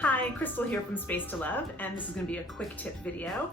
Hi, Crystal here from Space to Love, and this is going to be a quick tip video.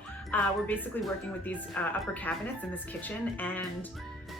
We're basically working with these upper cabinets in this kitchen, and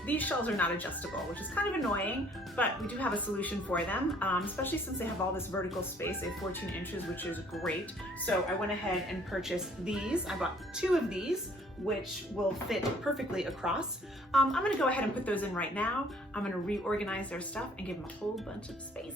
these shelves are not adjustable, which is kind of annoying, but we do have a solution for them, especially since they have all this vertical space. They have 14 inches, which is great. So I went ahead and purchased these. I bought 2 of these, which will fit perfectly across. I'm going to go ahead and put those in right now. I'm going to reorganize their stuff and give them a whole bunch of space.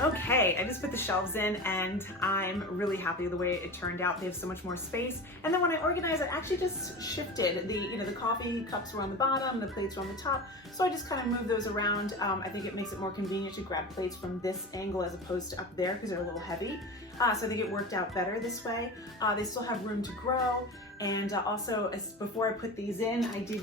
Okay, I just put the shelves in and I'm really happy with the way it turned out. They have so much more space. And then when I organized, I actually just shifted. The coffee cups were on the bottom, the plates were on the top. So I just kind of moved those around. I think it makes it more convenient to grab plates from this angle as opposed to up there because they're a little heavy. So I think it worked out better this way. They still have room to grow. And also, before I put these in, I did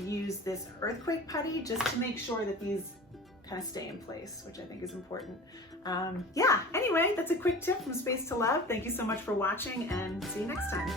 use this earthquake putty just to make sure that these kind of stay in place, which I think is important. Yeah, anyway, that's a quick tip from Space to Love. Thank you so much for watching and see you next time.